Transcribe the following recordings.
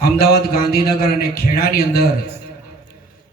અમદાવાદ, ગાંધીનગર અને ખેડાની અંદર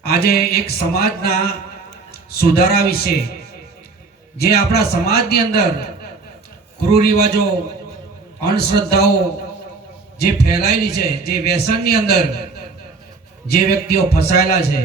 આજે એક સમાજના સુધારા વિશે, જે આપણા સમાજની અંદર કુરિવાજો, અંધશ્રદ્ધાઓ જે ફેલાયેલી છે, જે વ્યસનની અંદર જે વ્યક્તિઓ ફસાયેલા છે,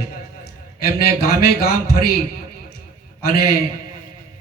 એમને ગામે ગામ ફરી અને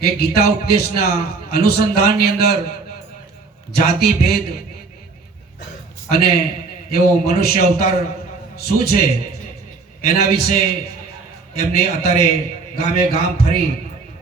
એ ગીતા ઉપદેશના અનુસંધાનની અંદર જાતિ ભેદ અને એવો મનુષ્ય અવતાર શું છે એના વિશે એમને અત્યારે ગામે ગામ ફરી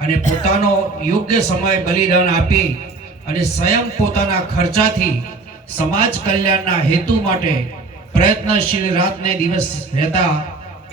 અને પોતાનો યોગ્ય સમય બલિદાન આપી અને સ્વયં પોતાના ખર્ચાથી સમાજ કલ્યાણના હેતુ માટે પ્રયત્નશીલ રાતને દિવસ રહેતા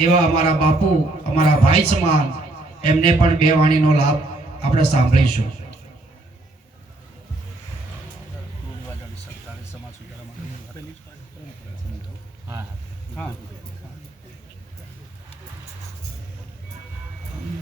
એવા અમારા બાપુ, અમારા ભાઈ સમાન, એમને પણ બે વાણીનો લાભ આપણે સાંભળીશું.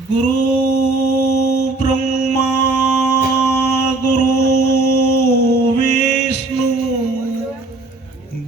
ગુરુ બ્રહ્મા ગુરુ વિષ્ણુ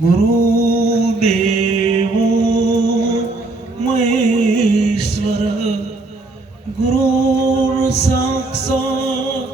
ગુરુદેવો મહેશ્વર ગુરુ સાક્ષાત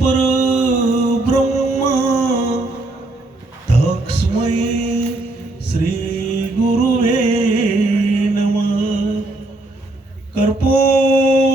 પરબ્રહ્મ તસ્મૈ શ્રી ગુરુવે નમઃ. कर्पूरगौरं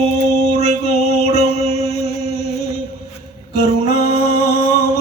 करुणावतारं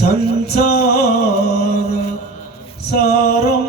संसार सारं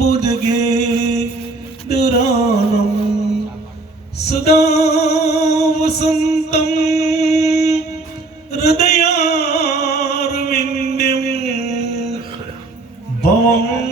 बुद्धिगेदरानं सदा वसन्तं हृदयारविन्दं भवामि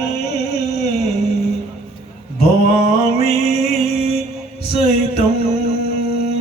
सहितं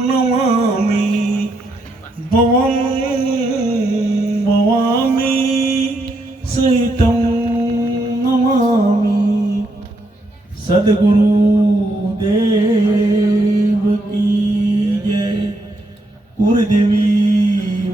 नमामि भवामि सहितं नमामि. सद्गुरु देव की जय. गुरुदेवी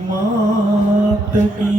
मात की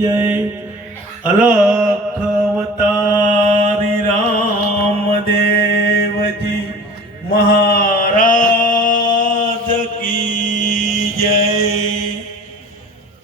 जय. अलख अवतारी रामदेवजी महाराज की जय.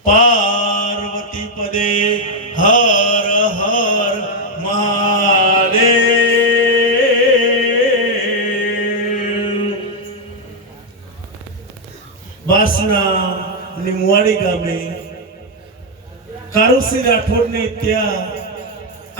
पार्वती पदे हर हर महादेव. વાસના લીમવાડી ગામે કારુસિંહ રાઠોડને ત્યાં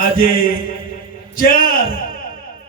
આજે 4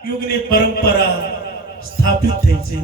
યુગની પરંપરા સ્થાપિત થઈ છે.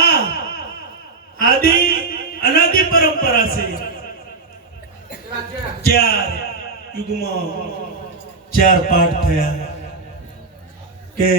આ અનાદિ પરંપરા છે. 4 યુગમાં 4 પાઠ થયા કે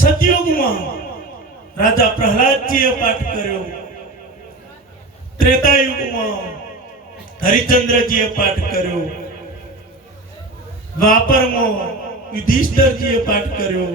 સતયુગમાં રાજા પ્રહલાદજીએ પાઠ કર્યો, ત્રેતા યુગમાં હરિચંદ્રજીએ પાઠ કર્યો, દ્વાપરમાં યુધિષ્ઠિરજીએ પાઠ કર્યો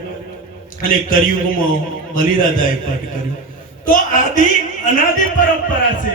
અને કળિયુગમાં બલિરાજાએ પાઠ કર્યો. તો અનાદિ પરંપરા છે.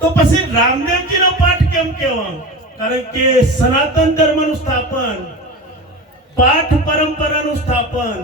તો પછી રામદેવજીનો પાઠ કેમ કહેવાનો? કારણ કે સનાતન ધર્મનું સ્થાપન, પાઠ પરંપરાનું સ્થાપન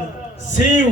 શિવ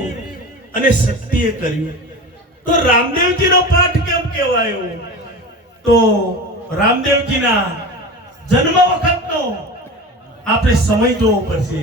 અને શક્તિએ કર્યું. તો રામદેવજીનો પાઠ કેમ કહેવાયો? તો રામદેવજીના જન્મ વખતનો આપણે સમય જોવો પડશે.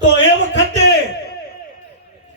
તો એ વખતે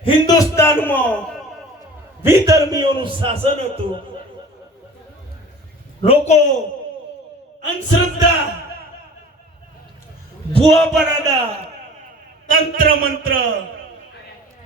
હિન્દુસ્તાનમાં વિધર્મીઓનું શાસન હતું. લોકો અંધશ્રદ્ધા, ભુવા પરાડા, તંત્ર મંત્ર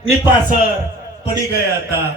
ની પાછળ પડી ગયા હતા.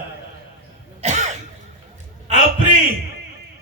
આપણી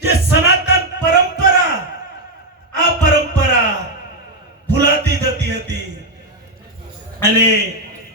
જે સનાતન પરંપરા, આ પરંપરા ભૂલાતી જતી હતી. અને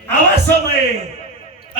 આવા સમયે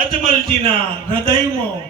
અજમલજીના હૃદયમાં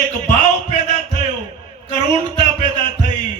એક ભાવ પેદા થયો, કરુણતા પેદા થઈ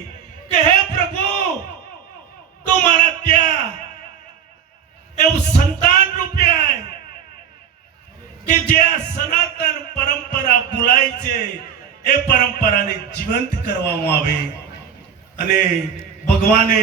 કે હે પ્રભુ, તું મારા ત્યાં એવું સંતાન રૂપે આય કે જે આ સનાતન પરંપરા ભૂલાય છે, એ પરંપરાને જીવંત કરવામાં આવે. અને ભગવાને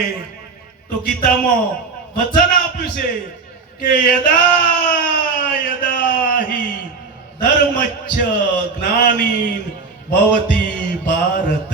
તો ગીતામાં વચન આપ્યું છે કે યદા યદા હિ ધર્મચ્છ જ્ઞાનીન ભવતી ભારત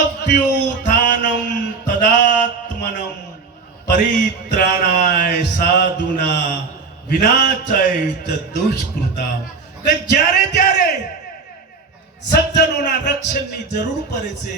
અભ્યુત્થાનમ તદાત્મનમ પરિત્રાણાય સાધુના વિનાચાય ચ દુષ્કૃતા. કે જ્યારે જ્યારે સજ્જનોના રક્ષણની જરૂર પડે છે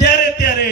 ત્યારે ત્યારે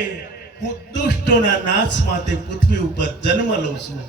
હું દુષ્ટોના નાશ માટે પૃથ્વી ઉપર જન્મ લઉં છું.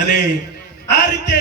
અને આ રીતે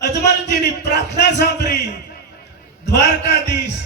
અજમલજીની પ્રાર્થના સાંભળી દ્વારકાધીશ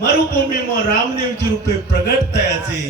મરુભૂમિમાં રામદેવજી રૂપે પ્રગટ થયા છે.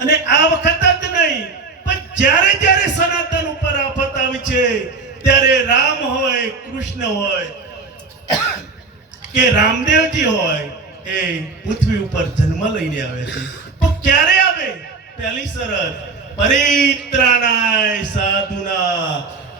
અને આ વખત જ નહીં પણ જ્યારે જ્યારે સનાતન ઉપર આફત આવી છે ત્યારે રામ હોય, કૃષ્ણ હોય કે રામદેવજી હોય એ પૃથ્વી ઉપર જન્મ લઈને આવે છે. તો ક્યારે આવે? પહેલી શરત પરિત્રાણાય સાધુના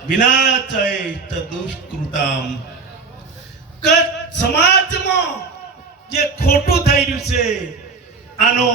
વિનાચાય ચ દુષ્કૃતામ. કે સમાજમાં જે ખોટું થઈ રહ્યું છે આનો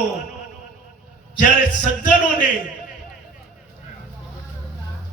જ્યારે સજ્જનોને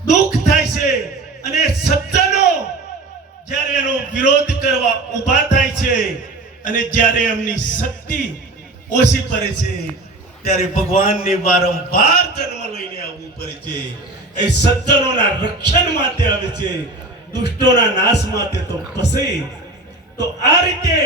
દુઃખ થાય છે અને સજ્જનો જ્યારે એનો વિરોધ કરવા ઊભા થાય છે અને જ્યારે એમની શક્તિ ઓછી પડે છે ત્યારે ભગવાનને વારંવાર જન્મ લઈને આવવું પડે છે. એ સજ્જનોના રક્ષણ માટે આવે છે, દુષ્ટોના નાશ માટે તો પછી. તો આ રીતે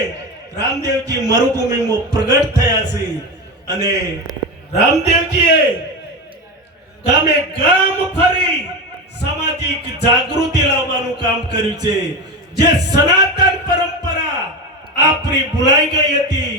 રામદેવજી મરુભૂમિમાં પ્રગટ થયા છે. અને રામદેવજીએ ગામે ગામ ફરી સામાજિક જાગૃતિ લાવવાનું કામ કર્યું છે. જે સનાતન પરંપરા આપણી ભૂલાઈ ગઈ હતી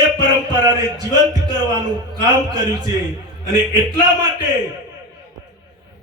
એ પરંપરાને જીવંત કરવાનું કામ કર્યું છે. અને એટલા માટે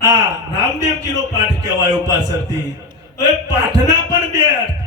આ રામદેવજીનો પાઠ કહેવાયો પાછળથી. હવે પાઠના પણ બે અર્થ,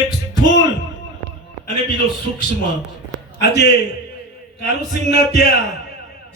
એક સ્થૂળ અને બીજો સૂક્ષ્મ. આજે કારુસિંહના ત્યાં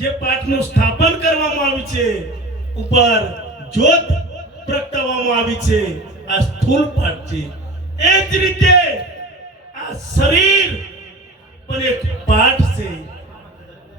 જે પાઠનું સ્થાપન કરવામાં આવ્યું છે, ઉપર જ્યોત પ્રગટાવવામાં આવી છે, આ સ્થૂળ પાઠ છે. એ જ રીતે આ શરીર પણ એક પાઠ છે.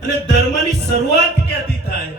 અને ધર્મની શરૂઆત ક્યાંથી થાય?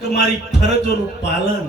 કે મારી ફરજોનું પાલન,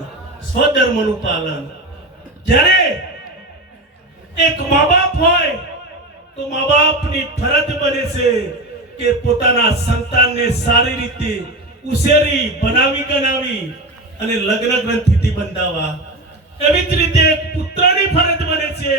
સ્વધર્મનું પાલન. જ્યારે એક મા બાપ હોય તો મા બાપની ફરજ બને છે કે પોતાના સંતાનને સારી રીતે ઉછેરી, બનાવી ગણાવી અને લગ્ન ગ્રંથિથી બંધાવવા. એવી જ રીતે એક પુત્રની ફરજ બને છે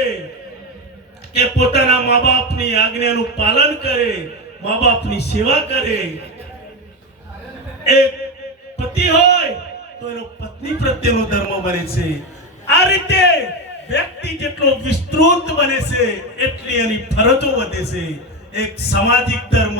કે પોતાના મા બાપની આજ્ઞાનું પાલન કરે, મા બાપની સેવા કરે. એક પતિ હોય તો એનો પત્ની પ્રત્યેનો ધર્મ બને છે. આ રીતે વ્યક્તિ જેટલો વિસ્તૃત બને છે એટલી એની ફરજો વધે છે. એક સામાજિક ધર્મ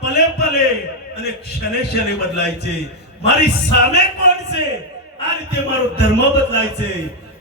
પલે પલે અને ક્ષણે ક્ષણે બદલાય છે. મારી સામે કોણ છે આ રીતે મારો ધર્મ બદલાય છે.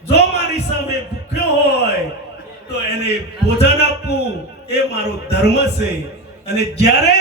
જો મારી સામે ભૂખ્યો હોય તો એને ભોજન આપવું એ મારો ધર્મ છે. અને જ્યારે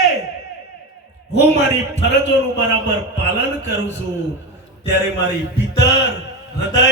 હું મારી ફરજોનું બરાબર પાલન કરું છું ત્યારે મારી ભીતર હૃદય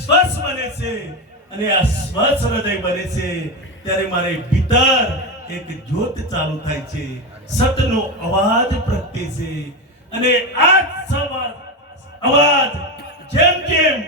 સ્વચ્છ બને છે. અને આ સ્વચ્છ હૃદય બને છે ત્યારે મારે ભીતર એક જ્યોત ચાલુ થાય છે, સતનો અવાજ પ્રગટે છે. અને આ અવાજ જેમ જેમ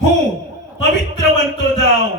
હું પવિત્ર બનતો જાઉં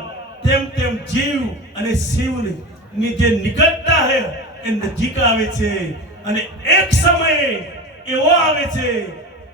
તેમ તેમ જીવ અને શિવની જે નિકટતા હે એ નજીક આવે છે. અને એક સમયે એવો આવે છે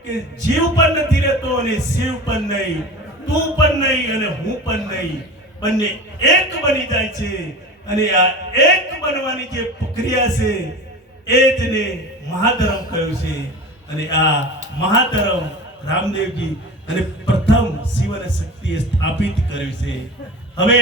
કે જીવ પણ નથી રહેતો અને શિવ પણ નહીં, તું પણ નહીં અને હું પણ નહીં, બંને એક બની જાય છે. અને આ એક બનવાની જે પ્રક્રિયા છે એ જને મહાધર્મ કહ્યું છે. અને આ મહાધર્મ રામદેવજી અને પ્રથમ શિવ અને શક્તિએ સ્થાપિત કર્યું છે. હવે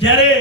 જ્યારે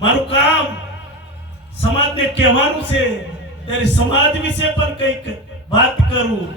મારું કામ સમાજને કહેવાનું છે ત્યારે સમાજ વિશે પણ કંઈક વાત કરું.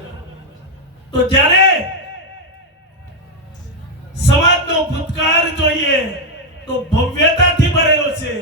તો જ્યારે સમાજનો ભૂતકાળ જોઈએ તો ભવ્યતાથી ભરેલો છે.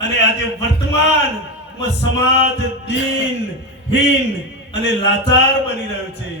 અને આજે વર્તમાનમાં સમાજ દીનહીન અને લાચાર બની રહ્યો છે.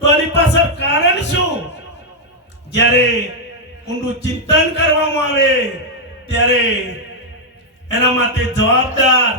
તો આની પાછળ કારણ શું? જ્યારે ઊંડું ચિંતન કરવામાં આવે ત્યારે એના માટે જવાબદાર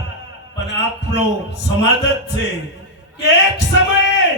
પણ આપણો સમાજ જ છે કે એક સમયે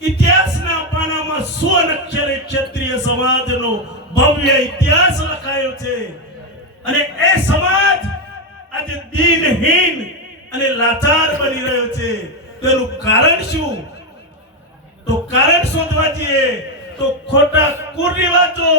ઇતિહાસના પાનામાં સુવર્ણ અક્ષરે ક્ષત્રિય સમાજનો ભવ્ય ઇતિહાસ લખાયો છે અને એ સમાજ આજે દીનહીન અને લાચાર બની રહ્યો છે. તેનું કારણ શું? તો કારણ શોધવા જઈએ તો ખોટા કુરિવાજો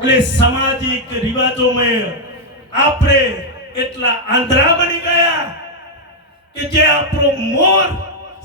અને સામાજિક રિવાજોમાં આપણે એટલા આંધળા બની ગયા કે જે આપણો મૂળ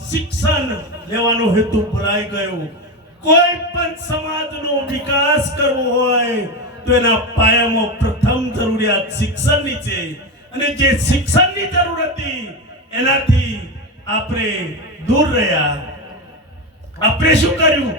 શિક્ષણ લેવાનો હેતુ ભૂલાઈ ગયો. કોઈ પણ સમાજનો વિકાસ કરવો હોય તો એના પાયામાં પ્રથમ જરૂરિયાત શિક્ષણની છે અને જે શિક્ષણની જરૂર હતી એનાથી આપણે દૂર રહ્યા. આપણે શું કર્યું?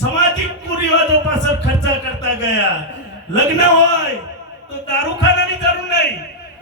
સામાજિક કુરિવાજો પાછળ ખર્ચા કરતા ગયા. લગ્ન હોય તો દારૂખાનાની જરૂર નહીં,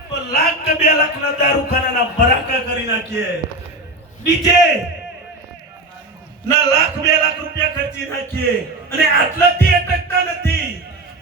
તો લાખ કે 2 લાખના દારૂખાનાના ભરાકા કરી નાખીએ. ડીજે ના લાખ 2 લાખ રૂપિયા ખર્ચી નાખીએ અને આટલાથી અટકતા નથી.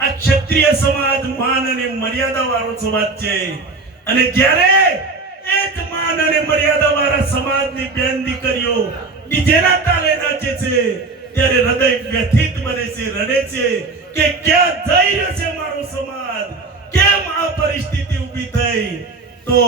આ ક્ષત્રિય સમાજ માન અને મર્યાદા વાળો સમાજ છે અને જ્યારે એ જ માન અને મર્યાદા વાળા સમાજની બેન દીકરીઓ ડીજેના તાલે નાચે છે ત્યારે હૃદય વ્યથિત બને છે, રડે છે કે ક્યાં જઈ રહ્યો છે મારો સમાજ, કેમ આ પરિસ્થિતિ ઊભી થઈ. તો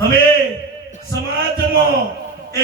હવે સમાજમાં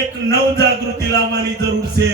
એક નવ જાગૃતિ લાવવાની જરૂર છે,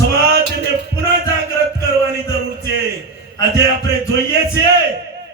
સમાજને પુનઃ જાગૃત કરવાની જરૂર છે. આજે આપણે જોઈએ છીએ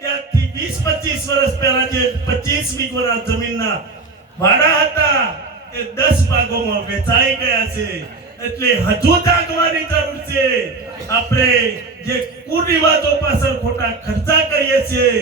કે આજથી 20-25 વર્ષ પહેલા જે 25 વીઘોના જમીનના ભાડા હતા એ 10 ભાગોમાં વેચાઈ ગયા છે. એટલે હજુ જાગવાની જરૂર છે. આપણે જે કુરિવાજો પાછળ ખોટા ખર્ચા કરીએ છીએ,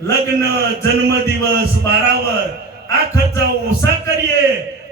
લગ્ન, જન્મદિવસ, બારાવર, આ ખર્ચાઓ ઓછા કરીએ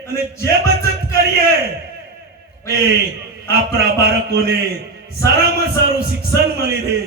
અને જે બચત કરીએ એ આપણા બાળકોને સારામાં સારું શિક્ષણ મળી રહે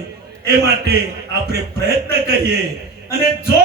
એ માટે આપણે પ્રયત્ન કરીએ. અને જો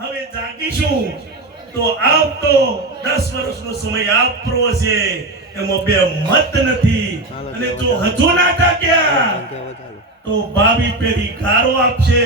હવે જાગીશું તો આવતો 10 વર્ષનો સમય આપરો છે, એમાં બે મત નથી. અને જો હજુ ના જાગ્યા તો ભાવિ પેઢી ગારો આપશે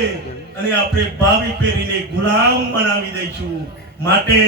અને આપણે ભાવિ પેઢીને ગુલામ બનાવી દઈશું. માટે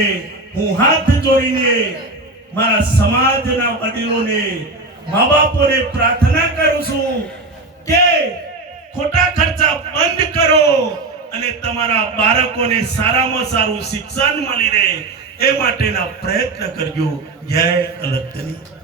હું હાથ જોડીને મારા સમાજના વડીલોને, મા બાપોને પ્રાર્થના કરું છું કે ખોટા ખર્ચા બંધ કરો અને તમારા બાળકોને સારામાં સારું શિક્ષણ મળી રહે એ માટેના પ્રયત્ન કરજો. જય અલગતની.